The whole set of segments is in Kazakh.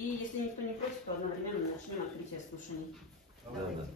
И если никто не против, то одновременно начнем открытие слушаний. Да.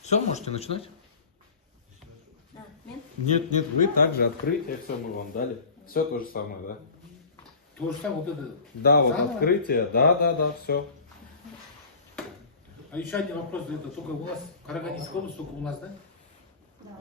Все, можете начинать? Да, нет? Нет, вы также открытие, все мы вам дали. Все то же самое, да? То же самое, вот это. Да, вот Заново? открытие, да, все. А еще один вопрос, это только у нас, Караганинская область, только у нас, да? Да.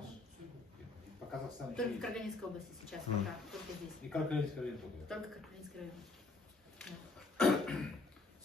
По Казахстану. Только в Караганинской области сейчас, пока, только здесь. И Караганинский район только. Только Караганинский район.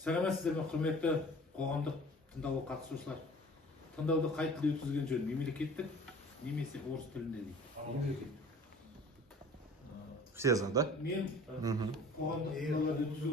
Сәлеметсіздер ме, құрметті қоғамдық тыңдауға қатысушылар. Тыңдауды қай тілде өткізген жөн? Мемлекеттік немесе орыс тілінде дейді. Все за, да? Мен қоғамдық тыңдауларды өткізу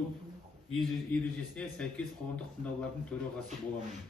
ережесіне сәйкес қоғамдық тыңдаулардың төрағасы боламын.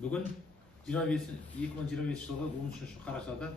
Бүгін 2025 жылғы 13 қарашада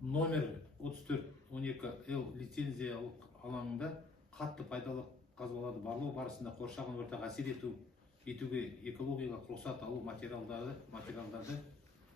номер 3412Л лицензиялық алаңында қатты пайдалы қазбаларды барлау барысында қоршаған ортаға әсер етуге экологиялық рұқсат алу материалдарды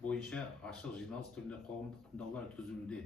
бойынша ашық жиналыс түрінде қоғамдық тыңдаулар өткізілуде.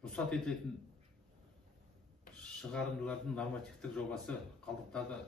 Рұқсат етілетін шығарындылардың нормативтік жобасы, қалдықтарды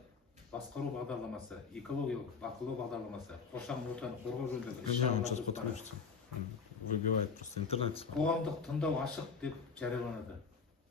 басқару бағдарламасы, экологиялық бақылау бағдарламасы, қоршаған ортаны қорғау жөніндегі Сейчас подключится. Выбивает просто интернет. қоғамдық тыңдау ашық деп жарияланады.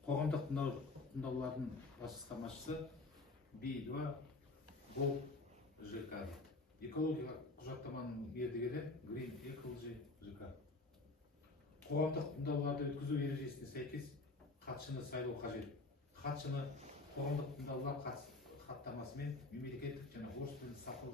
Қоғамдық тыңдаулардың басқармашысы B2 Gold ЖК. Экологиялық құжаттаманың мердігері Green Ecology ЖК. Қоғамдық тыңдауларды өткізу ережесіне сәйкес хатшыны сайлау қажет. Хатшыны қоғамдық тыңдаулар хаттамасымен мемлекеттік және орыс тілін сапалы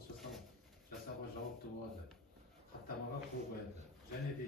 жасауға жауапты болады. Хаттамаға қол қояды. Және де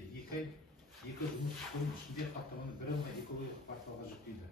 екі жұмыс күн ішінде хаттаманы бірыңғай экологиялық порталға жүктейді.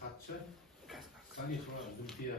Хатшы Салихова Зульфия.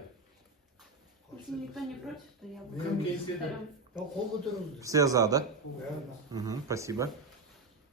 Если никто не против, то я буду. Кім келіседі? Все за, да? Спасибо.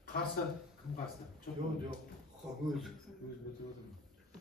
Қарсы кім қарсы? Жоқ.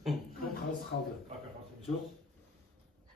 Кім қарсы қалды? Жоқ.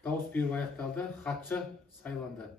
Дауыс беру аяқталды. Хатшы сайланды.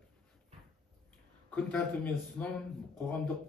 Күн тәртібімен ұсынамын. Қоғамдық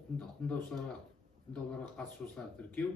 тыңдауларға қатысушылар тіркеу,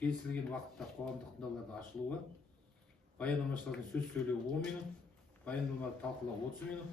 келісілген уақытта қоғамдық тыңдаулардың ашылуы, баяндамашылардың сөз сөйлеу 10 минут, баяндамаларды талқылау 30 минут,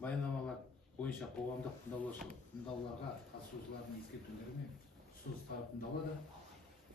баяндамалар бойынша қоғамдық тыңдауларға қатысушылардың ескертулері мен ұсыныстары тыңдалады.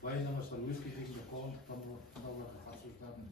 Баяндамашылар өз кезегінде қоғамдық тыңдауларға қатысушылардың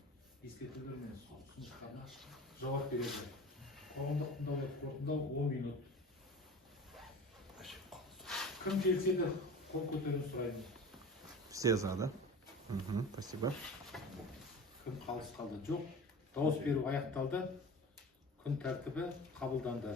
ескертулері мен ұсыныстарына жауап береді. Қоғамдық тыңдауларды қорытындылау 10 минут. Кім келіседі? Қол көтеру сұрайды. Все за, да? Спасибо. Кім қалыс қалды? Жоқ. Дауыс беру аяқталды. Күн тәртібі қабылданды.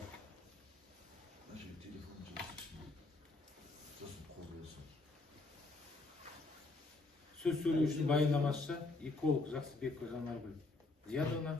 Сөз сөйлеу үшін баяндамашы эколог Жақсыбекова Жанаргүл Зиядовна.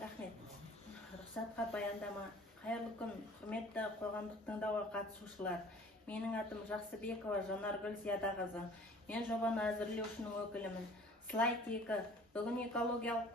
Рахмет. Рұқсатқа баяндама. Қайырлы күн, құрметті қоғамдық тыңдауға қатысушылар. Менің атым Жақсыбекова Жанаргүл Зиядақызы. Мен жобаны әзірлеушінің өкілімін. Слайд 2. Бүгін экологиялық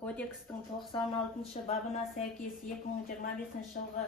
кодекстің 96 бабына сәйкес 2025 жылғы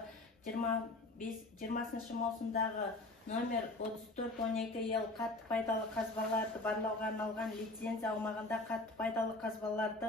20 маусымдағы номер 3412Л қатты пайдалы қазбаларды барлауға арналған лицензия аумағында қатты пайдалы қазбаларды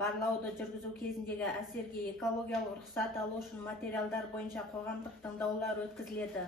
барлауды жүргізу кезіндегі әсерге экологиялық рұқсат алу үшін материалдар бойынша қоғамдық тыңдаулар өткізіледі.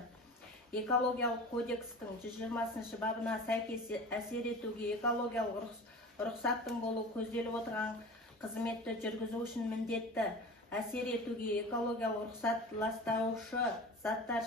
Экологиялық кодекстің 120 бабына сәйкес әсер етуге экологиялық рұқсаттың болу көзделіп отырған қызметті жүргізу үшін міндетті. Әсер етуге экологиялық рұқсат ластаушы заттар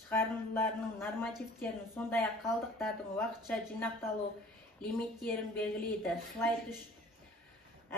шығарындыларының нормативтерін, сондай-ақ қалдықтардың уақытша жинақталу лимиттерін белгілейді. Слайд 3.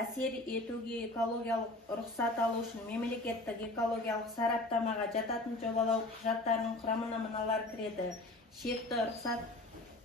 Әсер етуге экологиялық рұқсат алу үшін мемлекеттік экологиялық сараптамаға жататын жобалау құжаттарының құрамына мыналар кіреді. Шекті рұқсат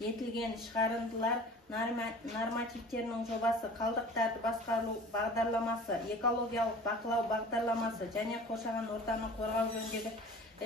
етілген шығарындылар нормативтерінің жобасы, қалдықтарды басқару бағдарламасы, экологиялық бақылау бағдарламасы және қоршаған ортаны қорғау жөніндегі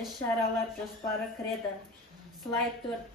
іс-шаралар жоспары кіреді. Слайд 4.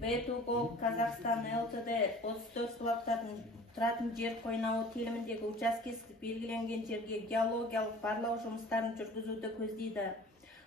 B2 Gold Казахстан ЛТД 34 талаптарын тұратын жер қойнауы теліміндегі учаскесі белгіленген жерге геологиялық барлау жұмыстарын жүргізуді көздейді.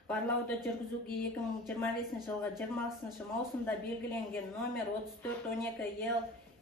Барлауды жүргізуге 2025 жылғы 20 маусымда белгіленген номер 3412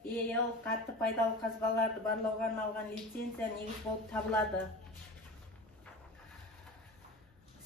ел қатты пайдалы қазбаларды барлауға арналған лицензия негіз болып табылады.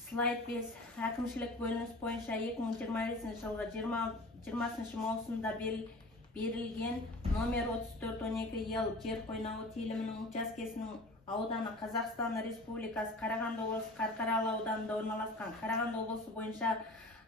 Слайд 5. Әкімшілік бөлініс бойынша 2025 жылғы 20 маусымда берілген номер 3412 ел жер қойнауы телімінің учаскесінің ауданы Қазақстан Республикасы Қарағанды облысы Қарқаралы ауданында орналасқан. Қарағанды облысы бойынша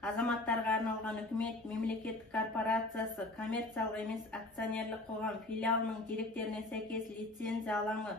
азаматтарға арналған үкімет мемлекеттік корпорациясы коммерциялық емес акционерлік қоғам филиалының деректеріне сәйкес лицензия алаңы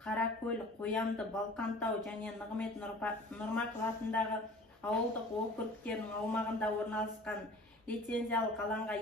Қаракөл, Қоянды, Балқантау және Нығмет Нұрмақов атындағы ауылдық округтерінің аумағында орналасқан. Лицензиялық алаңға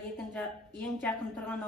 ең жақын тұрған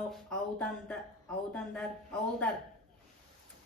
ауылдар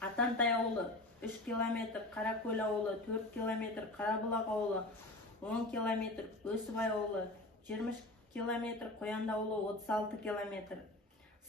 Атантай ауылы 3 км, Қаракөл ауылы 4 км, Қарабұлақ ауылы 10 км, Өсібай ауылы 20 км, Қоянды ауылы 36 км.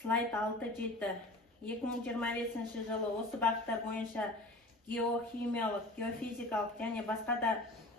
Слайд 6-7. 2025 жылы осы бағыттар бойынша геохимиялық, геофизикалық және басқа да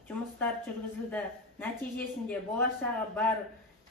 жұмыстар жүргізілді. Нәтижесінде болашағы бар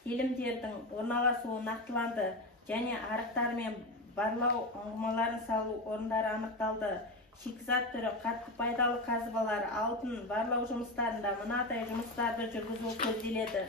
телімдердің орналасуы нақтыланды және арықтар мен барлау ұңғымаларын салу орындары анықталды. Шикізат түрі қатты пайдалы қазбалар, алтын барлау жұмыстарында мынадай жұмыстарды жүргізу көзделеді.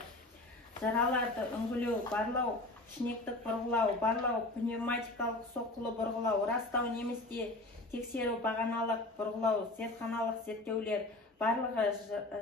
Жараларды үңгілеу, барлау, шнектік бұрғылау, барлау, пневматикалық соққылы бұрғылау, растау немесе тексеру, бағаналық бұрғылау, зертханалық зерттеулер, барлығы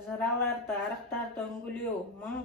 жараларды, арықтарды үңгілеу, 1000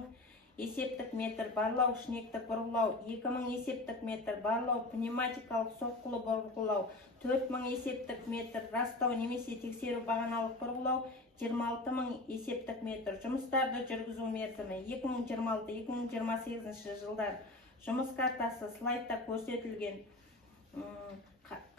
есептік метр, барлау, шнектік бұрғылау, 2000 есептік метр, барлау, пневматикалық соққылы бұрғылау, 4000 есептік метр, растау немесе тексеру, бағаналық бұрғылау, 26000 есептік метр. Жұмыстарды жүргізу мерзімі 2026-2028 жылдар. Жұмыс картасы слайдта көрсетілген.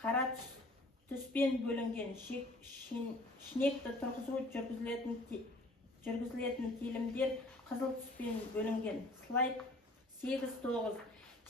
Қара түспен бөлінген шнекті тұрғызу жүргізілетін телімдер қызыл түспен бөлінген. Слайд 8-9.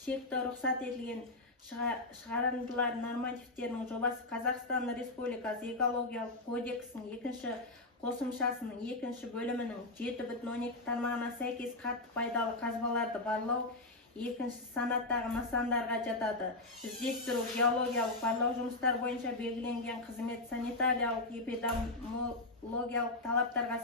Шекті рұқсат етілген шығарындылар нормативтерінің жобасы Қазақстан Республикасы экологиялық кодексінің 2 қосымшасының 2 бөлімінің 7.12 тармағына сәйкес қатты пайдалы қазбаларды барлау 2 санаттағы нысандарға жатады. Іздестіру, геологиялық барлау жұмыстар бойынша белгіленген қызмет санитариялық, эпидемиологиялық талаптарға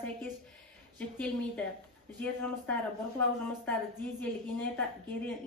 сәйкес жіктелмейді. Жер жұмыстары, бұрғылау жұмыстары, дизель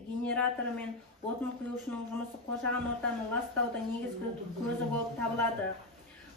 генераторы мен отын құюшының жұмысы қоршаған ортаны ластаудың негізгі көзі болып табылады.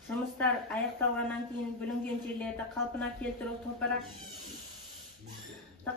Жұмыстар аяқталғаннан кейін бүлінген жерлерді қалпына келтіру, топырақ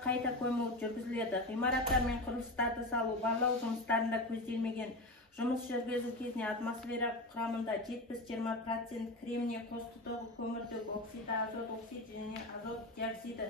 қайта көму жүргізіледі. Ғимараттар мен құрылыстарды салу, барлау жұмыстарында көзделмеген. Жұмыс жүргізу кезінде атмосфера құрамында 70-20% кремний, қосты көміртек оксиді, азот оксиді және азот диоксиді,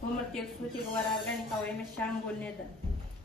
көміртек, сутегі бар органикалық емес шаң бөлінеді.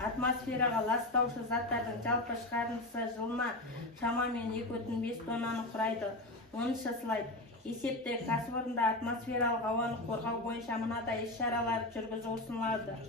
Атмосфераға ластаушы заттардың жалпы шығарындысы жылына шамамен 2,5 тоннаны құрайды. 10-шы слайд. Есепте кәсіпорында атмосфералық ауаны қорғау бойынша мынадай іс-шаралар жүргізу ұсынылады.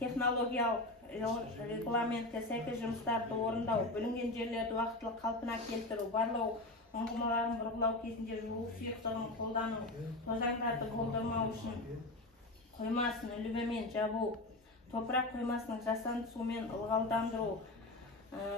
Технологиялық регламентке сәйкес жұмыстарды орындау, бүлінген жерлерді уақытылы қалпына келтіру, барлау ұңғымаларын бұрғылау кезінде жуу сұйықтығын қолдану, тозаңдарды болдырмау үшін қоймасын үлгімен жабу, топырақ қоймасының жасанды сумен ылғалдандыру,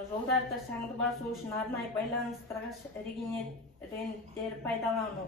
жолдарды шаңды басу үшін арнайы байланыстырғыш регенеранттер пайдалану,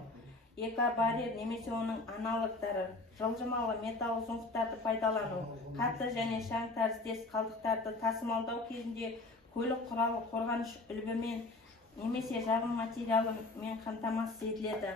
экобарьер немесе оның аналогтары, жылжымалы металл зұңғыттарды пайдалану, қатты және шаң тәріздес қалдықтарды тасымалдау кезінде көлік құралы қорғаныш үлгімен немесе жағым материалымен қамтамасыз етіледі.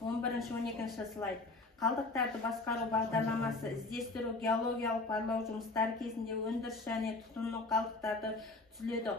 11-12 слайд. Қалдықтарды басқару бағдарламасы іздестіру, геологиялық барлау жұмыстары кезінде өндіріс және тұтыну қалдықтарды түзіледі.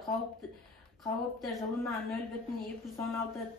Қауіпті жылына 0,216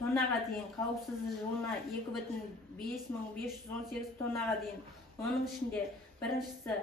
тоннаға дейін, қауіпсіз жылына 2,5518 тоннаға дейін. Оның ішінде біріншісі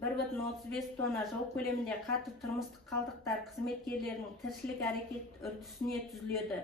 1,35 тонна жыл көлемінде қатты тұрмыстық қалдықтар қызметкерлерінің тіршілік әрекет үрдісіне түзіледі.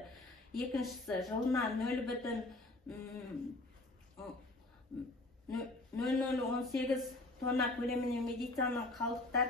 Екіншісі жылына 0,0018 тонна көлеміне медициналық қалдықтар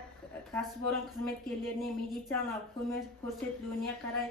кәсіпорын қызметкерлеріне медициналық көмек көрсетілуіне қарай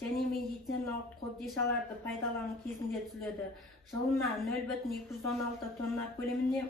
және медициналық қобдишаларды пайдалану кезінде түзіледі. Жылына 0,216 тонна көлемінде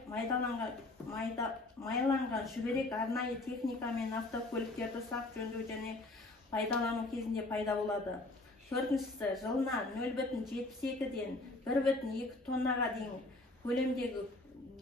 майланған шүберек арнайы техника мен автокөліктерді ұсақ жөндеу және пайдалану кезінде пайда болады. Төртіншісі, жылына 0,72-ден 1,2 тоннаға дейін көлемдегі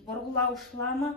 бұрғылау шламы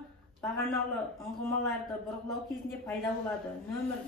бағаналы ұңғымаларды бұрғылау кезінде пайда болады. Нөмір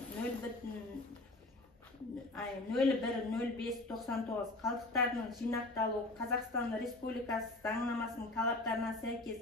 010599 қалдықтардың жинақталуы Қазақстан Республикасы заңнамасының талаптарына сәйкес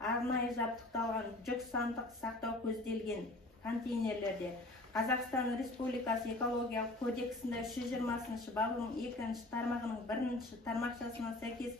арнайы жабдықталған жүк сандық сақтау көзделген контейнерлерде. Қазақстан Республикасы экологиялық кодексінде 320 бабының 2 тармағының 1 тармақшасына сәйкес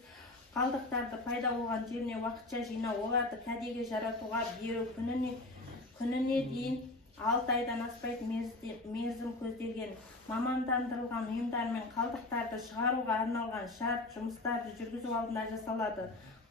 қалдықтарды пайда болған жеріне уақытша жинау, оларды кәдеге жаратуға беру күніне дейін 6 айдан аспайтын мерзім көзделген. Мамандандырылған ұйымдармен қалдықтарды шығаруға арналған шарт жұмыстарды жүргізу алдында жасалады.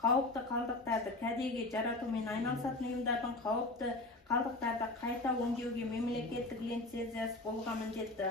Қауіпті қалдықтарды кәдеге жаратумен айналысатын ұйымдардың қауіпті қалдықтарды қайта өңдеуге мемлекеттік лицензиясы болуға міндетті.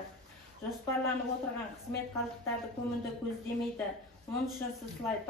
Жоспарланып отырған қызмет қалдықтарды көмуді көздемейді. 13-ші слайд.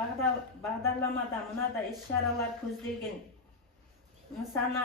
Бағдарламада мынадай іс-шаралар көзделген. Нысана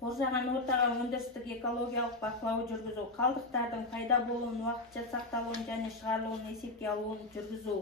қоршаған ортаға өндірістік экологиялық бақылау жүргізу, қалдықтардың пайда болуын, уақытша сақталуын және шығарылуын есепке алуын жүргізу.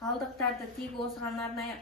Қалдықтарды тек осыған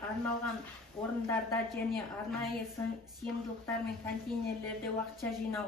арналған орындарда және арнайы сыйымдылықтар мен контейнерлерде уақытша жинау.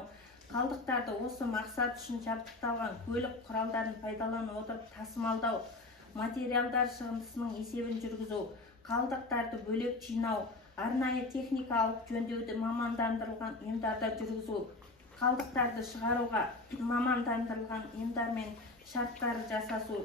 Қалдықтарды осы мақсат үшін жабдықталған көлік құралдарын пайдалана отырып тасымалдау, материалдар шығындысының есебін жүргізу, қалдықтарды бөлек жинау, арнайы техникалық жөндеуді мамандандырылған ұйымдарда жүргізу, қалдықтарды шығаруға мамандандырылған ұйымдармен шарттар жасасу.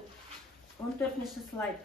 14-ші слайд.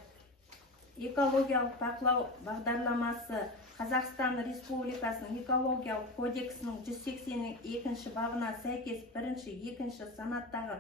Экологиялық бақылау бағдарламасы Қазақстан Республикасының экологиялық кодексінің 182 бабына сәйкес 1-2 санаттағы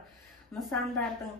нысандардың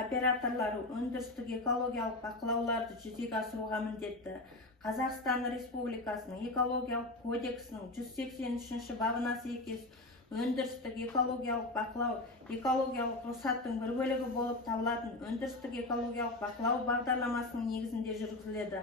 операторлары өндірістік экологиялық бақылауларды жүзеге асыруға міндетті. Қазақстан Республикасының экологиялық кодексінің 183 бабына сәйкес өндірістік экологиялық бақылау экологиялық рұқсаттың бір бөлігі болып табылатын өндірістік экологиялық бақылау бағдарламасының негізінде жүргізіледі.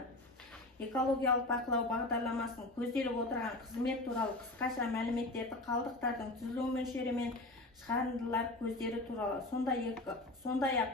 Экологиялық бақылау бағдарламасының көзделіп отырған қызмет туралы қысқаша мәліметтерді қалдықтардың түзілу мөлшері мен шығарындылар көздері туралы, сондай-ақ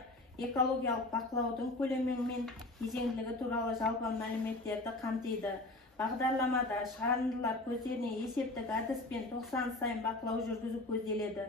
экологиялық бақылаудың көлемі мен кезеңділігі туралы жалпы мәліметтерді қамтиды. Бағдарламада шығарындылар көздеріне есептік әдіспен 90 сайын бақылау жүргізу көзделеді.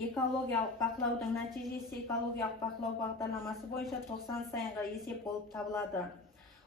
Экологиялық бақылаудың нәтижесі экологиялық бақылау бағдарламасы бойынша 90 сайынға есеп болып табылады.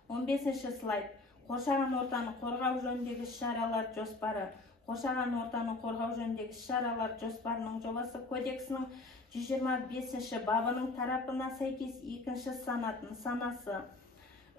15-ші слайд. Қоршаған ортаны қорғау жөніндегі іс-шаралар жоспары. Қоршаған ортаны қорғау жөніндегі іс-шаралар жоспарының жобасы кодексінің 125-ші бабының тарапына сәйкес 2-ші санат нысанасы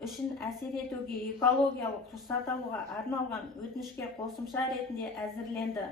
үшін әсер етуге экологиялық рұқсат алуға арналған өтінішке қосымша ретінде әзірленді.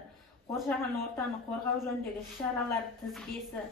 Қоршаған ортаны қорғау жөніндегі іс-шаралар тізбесі.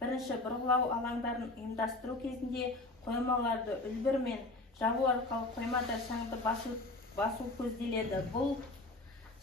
Бірінші, бұрғылау алаңдарын ұйымдастыру кезінде қоймаларды үлбірмен жабу арқылы қоймада шаңды басу көзделеді. Бұл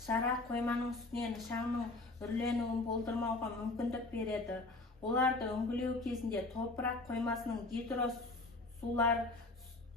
шара қойманың үстінен шаңның үрленуін болдырмауға мүмкіндік береді. Оларды өңгілеу кезінде топырақ қоймасының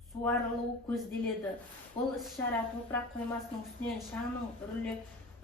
суарылуы көзделеді. Бұл іс-шара топырақ қоймасының үстінен шаңның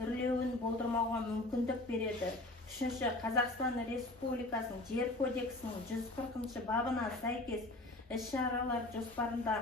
үрлеуін болдырмауға мүмкіндік береді. Үшінші, Қазақстан Республикасының жер кодексінің 140 бабына сәйкес іс-шаралар жоспарында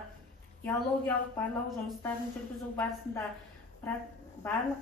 геологиялық барлау жұмыстарын жүргізу барысында барлық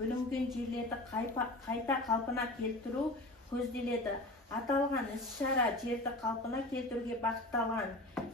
бүлінген жерлерді қайта қалпына келтіру көзделеді. Аталған іс-шара жерді қалпына келтіруге бағытталған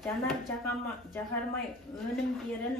жанар-жағармай өнімдерін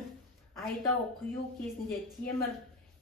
айдау құю кезінде темір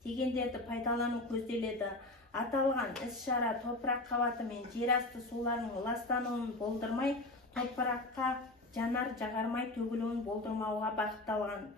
тегендерді пайдалану көзделеді. Аталған іс-шара топырақ қабаты мен жерасты суларының ластануын болдырмай, топыраққа жанар-жағармай төгілуін болдырмауға бағытталған.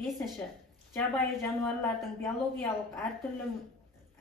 Бесінші, жабайы жануарлардың биологиялық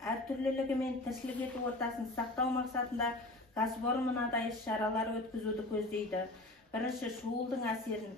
әртүрлілігі мен тіршілік ету ортасын сақтау мақсатында кәсіпорын мынадай іс-шаралар өткізуді көздейді. Бірінші, шуылдың әсерін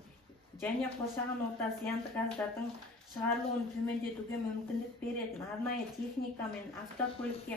және қоршаған орта зиянды газдардың шығарылуын төмендетуге мүмкіндік беретін арнайы техника мен автокөлікке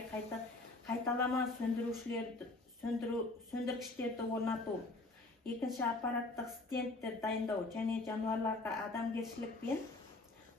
қайталама сөндіргіштерді орнату. Екінші, аппараттық стендтер дайындау және жануарларға адамгершілікпен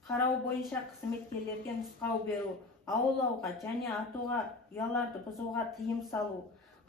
қарау бойынша қызметкерлерге нұсқау беру. Аулауға және атуға, ұяларды бұзуға тыйым салу.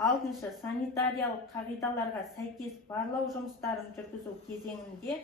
Алтыншы, санитариялық қағидаларға сәйкес барлау жұмыстарын жүргізу кезеңінде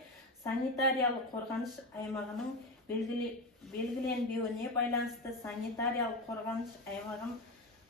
санитариялық қорғаныш аймағының белгіленбеуіне байланысты санитариялық қорғаныш аймағын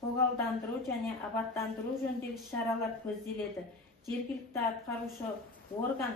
көгалдандыру және абаттандыру жөніндегі шаралар көзделеді. Жергілікті атқарушы орган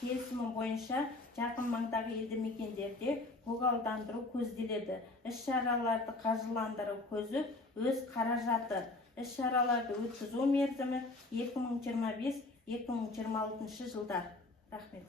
келісімі бойынша жақын маңдағы елді мекендерде көгалдандыру көзделеді. Іс-шараларды қаржыландыру көзі өз қаражаты. Іс-шараларды өткізу мерзімі 2025-2026 жылдар. Рахмет.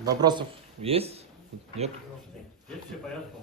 Вопросов есть? Нет? Здесь все понятно.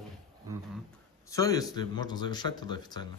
Все, если можно завершать тогда официально.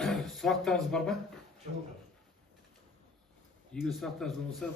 Сұрақтарыңыз бар ма? Чего? Егер сұрақтарыңыз болмаса,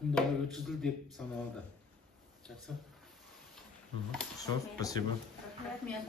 тыңдауға өткізілді деп саналады. Жақсы. Все, спасибо. Рахмет.